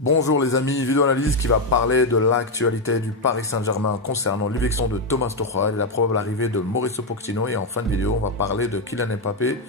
Bonjour les amis, vidéo analyse qui va parler de l'actualité du Paris Saint-Germain concernant l'éviction de Thomas Tuchel et la probable arrivée de Mauricio Pochettino. Et en fin de vidéo, on va parler de Kylian Mbappé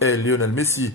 et Lionel Messi.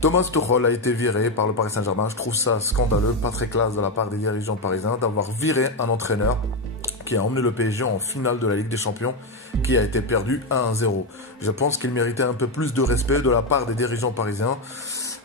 Thomas Tuchel a été viré par le Paris Saint-Germain. Je trouve ça scandaleux, pas très classe de la part des dirigeants parisiens d'avoir viré un entraîneur qui a emmené le PSG en finale de la Ligue des Champions, qui a été perdu 1-0. Je pense qu'il méritait un peu plus de respect de la part des dirigeants parisiens.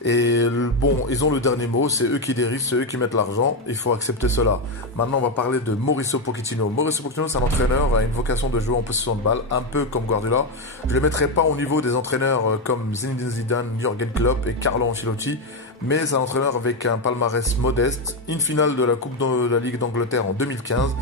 Et bon, ils ont le dernier mot, c'est eux qui dérivent, c'est eux qui mettent l'argent, il faut accepter cela. Maintenant, on va parler de Mauricio Pochettino. Mauricio Pochettino, c'est un entraîneur, a une vocation de jouer en possession de balle, un peu comme Guardiola. Je ne le mettrai pas au niveau des entraîneurs comme Zinedine Zidane, Jürgen Klopp et Carlo Ancelotti, mais c'est un entraîneur avec un palmarès modeste, une finale de la Coupe de la Ligue d'Angleterre en 2015,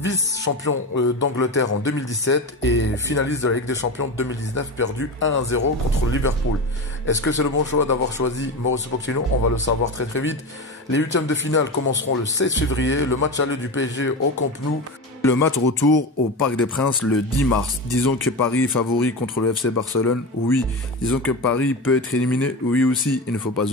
vice-champion d'Angleterre en 2017 et finaliste de la Ligue des Champions 2019, perdu 1-0 contre Liverpool. Est-ce que c'est le bon choix d'avoir choisi Mauricio Pochettino? On va le savoir très vite. Les huitièmes de finale commenceront le 16 février, le match aller du PSG au Camp Nou. Le match retour au Parc des Princes le 10 mars. Disons que Paris est favori contre le FC Barcelone, oui. Disons que Paris peut être éliminé, oui aussi. Il ne faut pas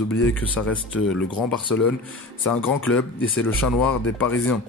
oublier que ça reste le grand Barcelone. C'est un grand club et c'est le chat noir des Parisiens.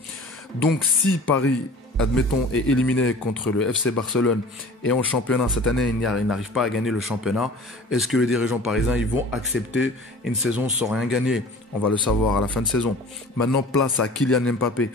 Donc si Paris, admettons, est éliminé contre le FC Barcelone et en championnat cette année, il n'arrive pas à gagner le championnat, est-ce que les dirigeants parisiens ils vont accepter une saison sans rien gagner? On va le savoir à la fin de saison. Maintenant, place à Kylian Mbappé.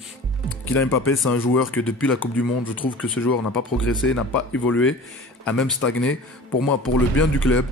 Kylian Mbappé, c'est un joueur que depuis la Coupe du Monde, je trouve que ce joueur n'a pas progressé, n'a pas évolué, a même stagné. Pour moi, pour le bien du club,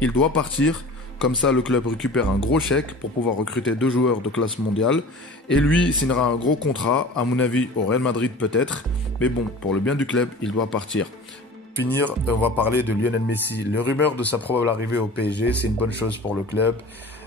il doit partir. Comme ça, le club récupère un gros chèque pour pouvoir recruter 2 joueurs de classe mondiale. Et lui signera un gros contrat, à mon avis, au Real Madrid peut-être. Mais bon, pour le bien du club, il doit partir. Pour finir, on va parler de Lionel Messi. Les rumeurs de sa probable arrivée au PSG, c'est une bonne chose pour le club.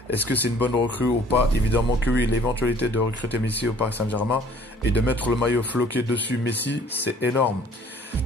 Est-ce que c'est une bonne recrue ou pas? Évidemment que oui. L'éventualité de recruter Messi au Paris Saint-Germain et de mettre le maillot floqué dessus Messi, c'est énorme.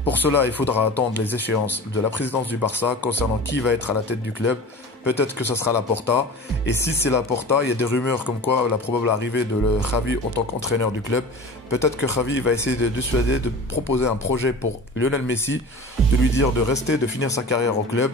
Pour cela, il faudra attendre les échéances de la présidence du Barça concernant qui va être à la tête du club. Peut-être que ça sera Laporta. Et si c'est Laporta, il y a des rumeurs comme quoi la probable arrivée de Xavi en tant qu'entraîneur du club. Peut-être que Xavi va essayer de dissuader, de proposer un projet pour Lionel Messi, de lui dire de rester, de finir sa carrière au club.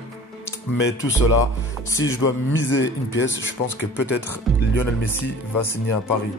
Mais tout cela, si je dois miser une pièce, je pense que peut-être Lionel Messi va signer à Paris.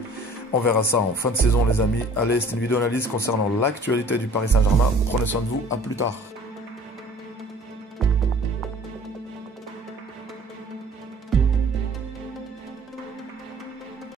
On verra ça en fin de saison les amis. Allez, c'est une vidéo analyse concernant l'actualité du Paris Saint-Germain. Prenez soin de vous, à plus tard.